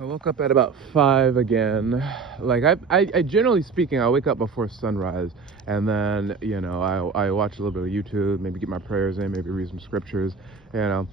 I woke up at about 5 again. Like I generally speaking, I wake up before sunrise, and then I watch a little bit of YouTube, maybe get my prayers in, maybe read some scriptures, you know.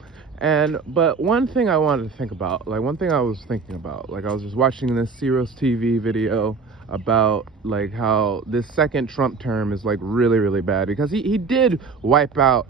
But one thing I wanted to think about, like one thing I was thinking about, like I was just watching this Unserious TV video about like how this second Trump term is like really bad because he did wipe out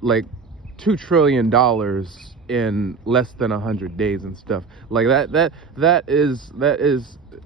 like $2 trillion in less than 100 days and stuff like that is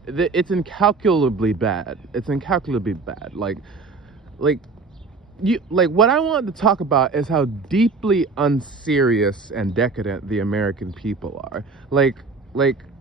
it's incalculably bad. It's incalculably bad. Like what I wanted to talk about is how deeply unserious and decadent the American people are. Like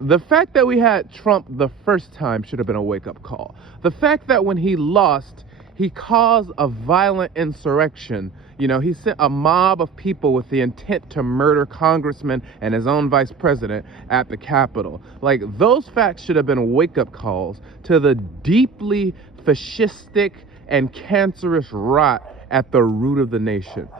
the fact that we had Trump the first time should have been a wake-up call. The fact that when he lost, he caused a violent insurrection. He sent a mob of people with the intent to murder congressmen and his own vice president at the Capitol. Like, those facts should have been wake-up calls to the deeply fascistic and cancerous rot at the root of the nation.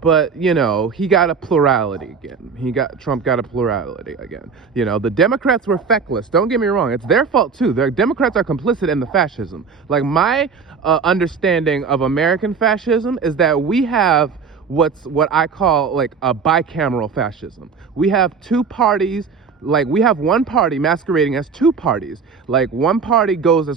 But, he got a plurality again. Trump got a plurality again. The Democrats were feckless. Don't get me wrong. It's their fault, too. The Democrats are complicit in the fascism. Like, my understanding of American fascism is that we have what I call, like, a bicameral fascism. We have two parties. Like, we have one party masquerading as two parties. Like, one party goes as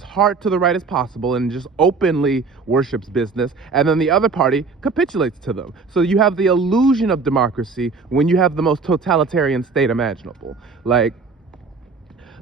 hard to the right as possible and just openly worships business, and then the other party capitulates to them. So you have the illusion of democracy when you have the most totalitarian state imaginable.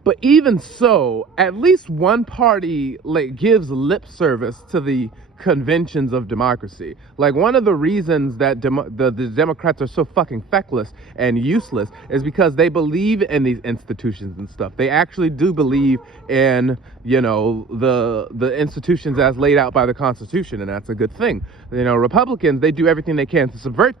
But even so, at least one party gives lip service to the conventions of democracy. Like, one of the reasons that the Democrats are so fucking feckless and useless is because they believe in these institutions and stuff. They actually do believe in, the institutions as laid out by the Constitution, and that's a good thing. Republicans, they do everything they can to subvert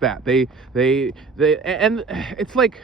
that. And it's like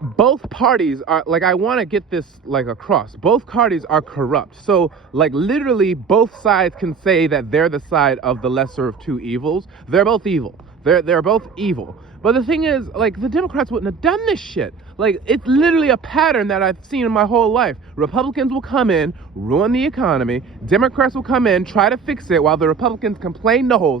both parties are, I want to get this across. Both parties are corrupt. So literally both sides can say that they're the side of the lesser of two evils. They're both evil. They're both evil. But the thing is, the Democrats wouldn't have done this shit. It's literally a pattern that I've seen in my whole life. Republicans will come in, ruin the economy. Democrats will come in, try to fix it while the Republicans complain the whole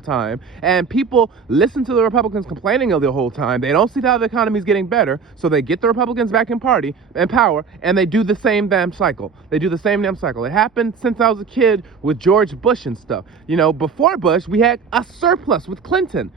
time. And people listen to the Republicans complaining the whole time. They don't see how the economy is getting better, so they get the Republicans back in power, and they do the same damn cycle. It happened since I was a kid with George Bush and stuff. Before Bush, we had a surplus with Clinton.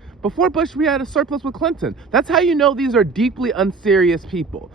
That's how you know these are deeply unserious people.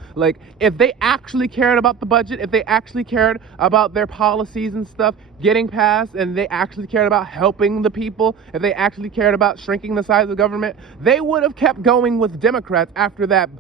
If they actually cared about the budget, if they actually cared about their policies and stuff getting passed, and they actually cared about helping the people, if they actually cared about shrinking the size of the government, they would have kept going with Democrats after that,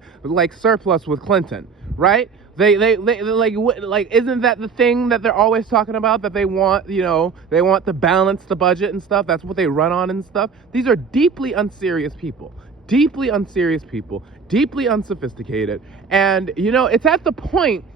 surplus with Clinton, right? They isn't that the thing that they're always talking about, that they want, they want to balance the budget and stuff. That's what they run on and stuff. These are deeply unserious people, deeply unsophisticated. And, it's at the point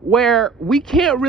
where we can't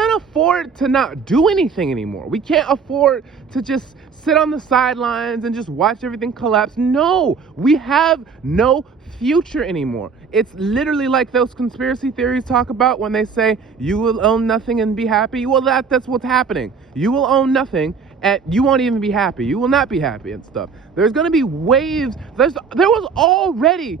afford to not do anything anymore. We can't afford to just sit on the sidelines and just watch everything collapse. No, we have no future anymore. It's literally like those conspiracy theories talk about when they say you will own nothing and be happy. Well, that's what's happening. You will own nothing and you won't even be happy. You will not be happy and stuff. There's going to be waves. There was already,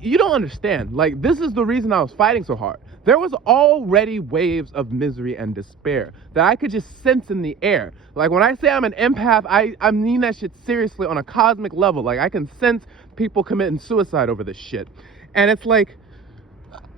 you don't understand. This is the reason I was fighting so hard. There was already waves of misery and despair that I could just sense in the air. When I say I'm an empath, I mean that shit seriously on a cosmic level. I can sense people committing suicide over this shit. And it's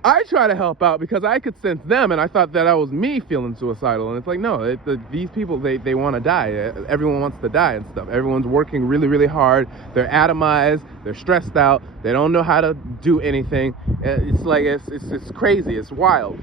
I try to help out because I could sense them, and I thought that was me feeling suicidal. And it's no, these people, they want to die. Everyone wants to die and stuff. Everyone's working really hard. They're atomized. They're stressed out. They don't know how to do anything. It's crazy. It's wild.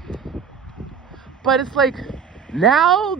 But it's now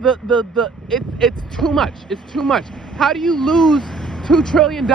it's too much. It's too much. How do you lose $2 trillion?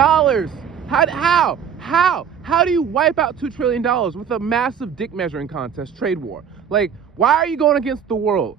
How do you wipe out $2 trillion with a massive dick measuring contest, trade war? Why are you going against the world?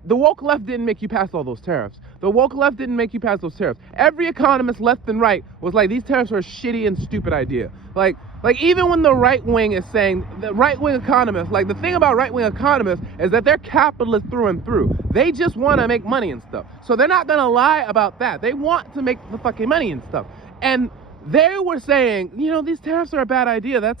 the woke left didn't make you pass all those tariffs. The woke left didn't make you pass those tariffs. Every economist, left and right, was like, these tariffs are a shitty and stupid idea. Like even when the right wing is saying, the right wing economists, like the thing about right wing economists is that they're capitalists through and through. They just want to make money and stuff. So they're not gonna lie about that. They want to make the fucking money and stuff. And they were saying, you know, these tariffs are a bad idea. That's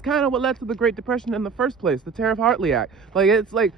kind of what led to the Great Depression in the first place, the Tariff-Hartley Act. Like, it's like,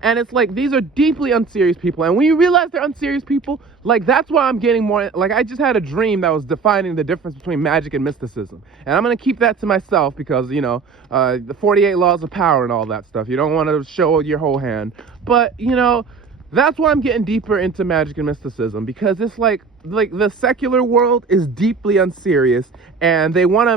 and it's like, these are deeply unserious people. And when you realize they're unserious people, like, that's why I'm getting more, like, I just had a dream that was defining the difference between magic and mysticism. And I'm going to keep that to myself because, you know, the 48 laws of power and all that stuff. You don't want to show your whole hand. But, you know, that's why I'm getting deeper into magic and mysticism, because it's like the secular world is deeply unserious and they want to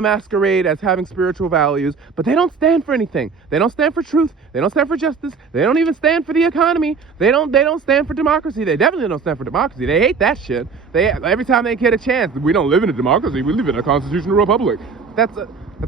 masquerade as having spiritual values, but they don't stand for anything. They don't stand for truth. They don't stand for justice. They don't even stand for the economy. They don't stand for democracy. They definitely don't stand for democracy. They hate that shit. Every time they get a chance, we don't live in a democracy. We live in a constitutional republic. That's a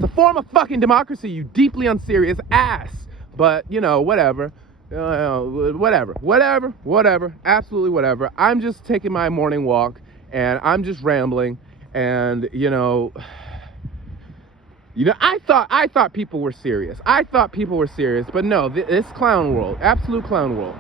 form of fucking democracy, you deeply unserious ass. But, you know, whatever. Whatever, absolutely whatever. I'm just taking my morning walk and I'm just rambling, and you know, I thought people were serious. But no, this clown world, absolute clown world.